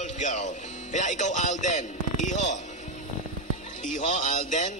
old girl. Kaya ikaw, Alden, Iho, Alden,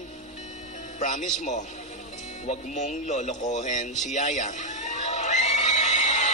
promise mo, wag mong lolokohin si Yaya.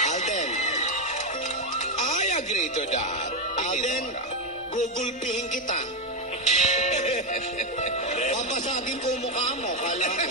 Alden. I agree to that. Alden, gugulpihin kita. Papasagin ko mukha mo, kala mo.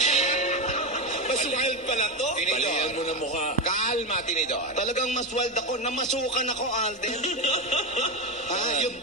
Mas wild pala to. Palayan mo na mukha. Kalma, Tinidor. Talagang mas wild ako. Namasukan ako, Alden.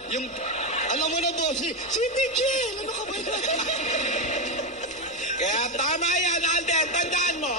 yung... Alam mo na, boss, si Pichel. Ano ka ba yun? Kaya tama yan, Alden. Tandaan mo.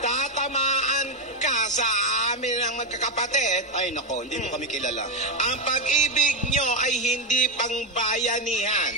Tatamaan ka sa amin ng magkakapatid. Ay, nako, hindi mo kami kilala. Ang pag-ibig nyo ay hindi pangbayanihan.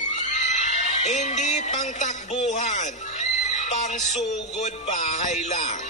Hindi pangtakbuhan. Pangsugod bahay lang.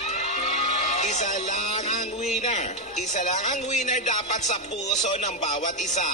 Isa lang ang winner. Isa lang ang winner dapat sa puso ng bawat isa.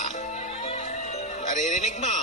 Naririnig mo?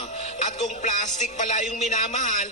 At kung plastic pala yung minamahal,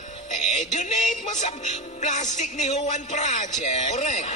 donate mo sa Plastic ni Juan Project. Correct.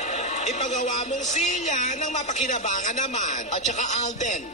Ipagawa mong silya ng mapakinabangan naman. At saka, Alden,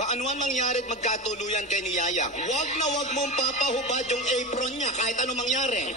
kaanuman mangyari at magkatuluyan kay ni Yaya, wag na wag mong papahubad yung apron niya kahit ano mangyari.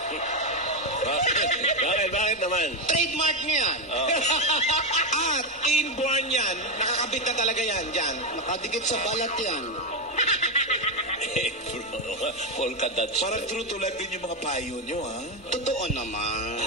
Bakit naman? Trademark niya yan. At inborn yan, nakakabit na talaga yan dyan. Nakadikit sa balat yan. Polka dots. Parang true to life din yung mga payo nyo, ha? Totoo naman.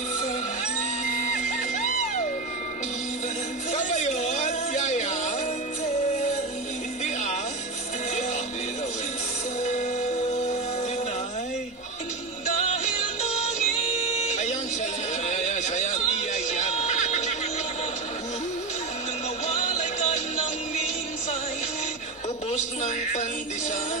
Ubos ng pandesal.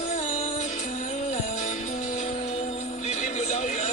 Litin mo daw yan.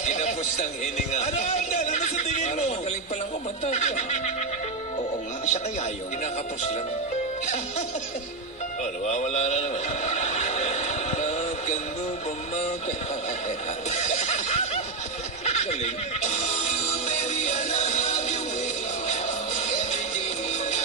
Kinapos ng hininga. Ano, Alden? Ano sa tingin mo? Parang magaling palang kumanta. Oo nga, siya kaya yun. Kinakapos lang. Nawawala na naman. Magkano ba galing.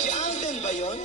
Si Alden ba yun?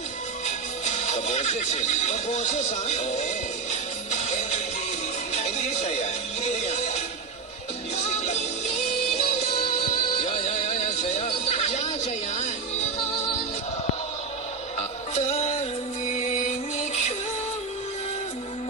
Kaboses eh. Kaboses, ha? Oo.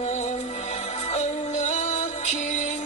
mo ang aking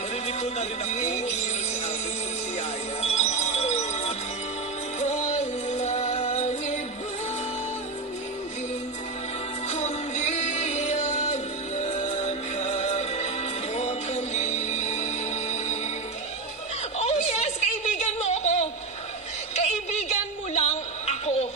Nalilito na rin ako. Sino sinabi ko si Yaya? walang ibang hindi kundi ang yakap mo kalim. Oh yes, kaibigan mo ako. Kaibigan mo lang ako.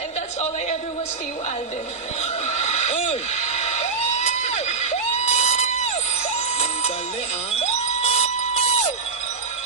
And that's all I ever was to you, Alden. Ay! Ang dali, ah.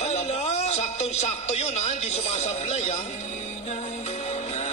Alam mo, saktong-sakto yun, ah. Hindi sumasablay, ah.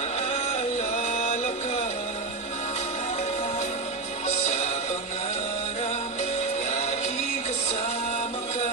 Naalala ka sa pangarap, laging kasama ka.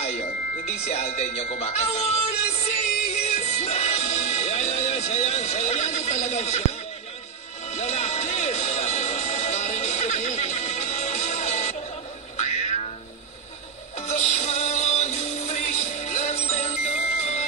Ayun, hindi si Alden yung kumakanta. Ayan din talaga siya. Lalaki! Narinig ko na yun, eh. The smile on your face lets me know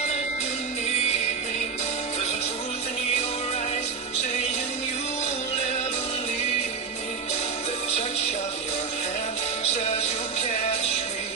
that you need me. There's a truth in your eyes saying you'll never leave me. The touch of your hand says you'll catch me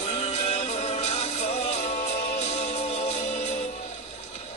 wherever I fall.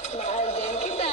Mahal din kita.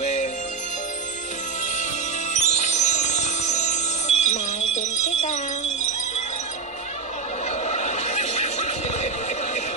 Well, Mahal din kita.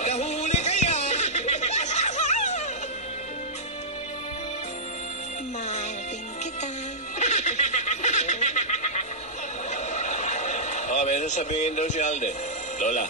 nahuli kaya? Mahal din kita. May sasabihin daw si Alden. Lola.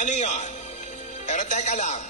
Ano yan? Pero teka lang.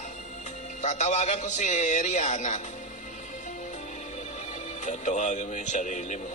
Tatawagan ko si Rihanna. Tatawagan mo yung sarili mo.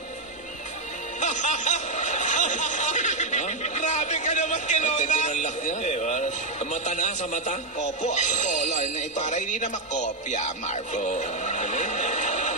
Grabe ka naman kay Lola. Tinalak niya. Parang sa mata na, sa mata. Opo, collar na ito. Para hindi na makopya, Marvo.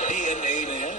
DNA na yan.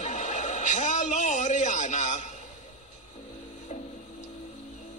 Hello, Rihanna.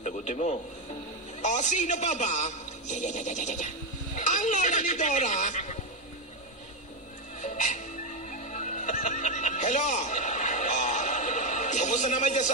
Sagutin mo. O, sino pa ba? Ang lola ni Dora? Hello? Kumusta naman dyan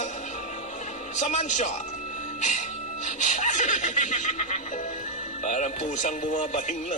sa mansyon? Parang pusang bumabahing na.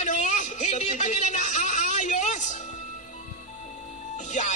Ano? Hindi pa nila naaayos? Ya.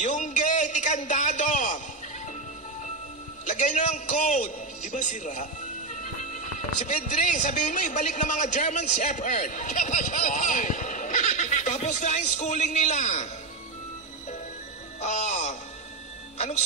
Yung gate, ikandado. Lagay nyo ng code. Di ba sira? Si Pedring, sabihin mo, ibalik na mga German Shepherd. Tapos na ang schooling nila. Anong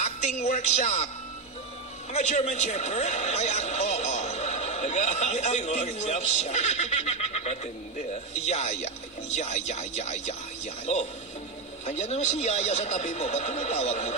acting workshop? Mga German Shepherd? Ay, oo. Nag-acting Acting workshop. Matindi ah. Ya. Oh, Andiyan naman si Yaya sa tabi mo. Ba't tumatawag mo?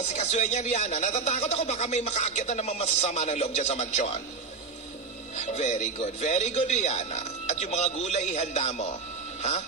Si Kasuya niya, Rihanna. Natatakot ako baka may makaakyat na naman masasama ng loob dyan sa mansyon. Very good, Rihanna. At yung mga gulay, ihanda mo. Ha?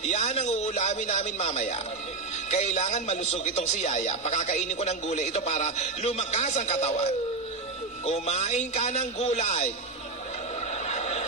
Yan ang uulamin namin mamaya. Kailangan malusog itong si Yaya. Pakakainin ko ng gulay ito para lumakas ang katawan. Kumain ka ng gulay.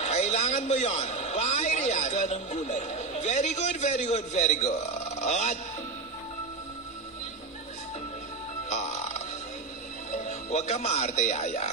Kailangan mo yon. Bye, Rihanna. Ka ng gulay. Very good. Huwag ka maarte, Yaya.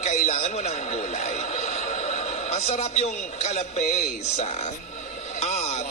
Kailangan mo ng gulay. Masarap yung kalapes, ha? At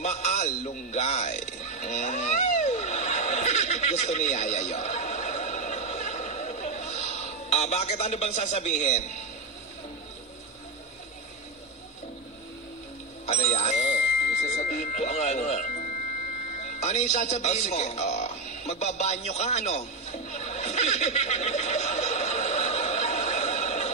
maalunggay. Gusto ni Yaya yun. Bakit ano bang sasabihin? Ano yan? Sasabihin po ano nga? Ano yung sasabihin Sige. mo? Magbabanyo ka, ano?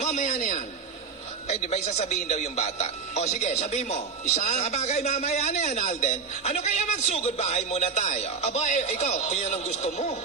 Mamaya na yan. Eh, di ba sasabihin daw yung bata? O sige, sabihin mo. Isa? Sa bagay, mamaya na yan, Alden. Ano kaya magsugod bahay muna tayo? Aba, ikaw, kung yan ang gusto mo.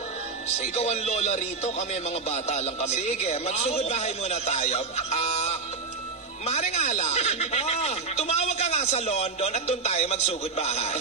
Sige. Ikaw ang lola rito, kami mga bata lang kami. Sige, magsugod bahay muna tayo. Maring ala, tumawag ka nga sa London at doon tayo magsugod bahay.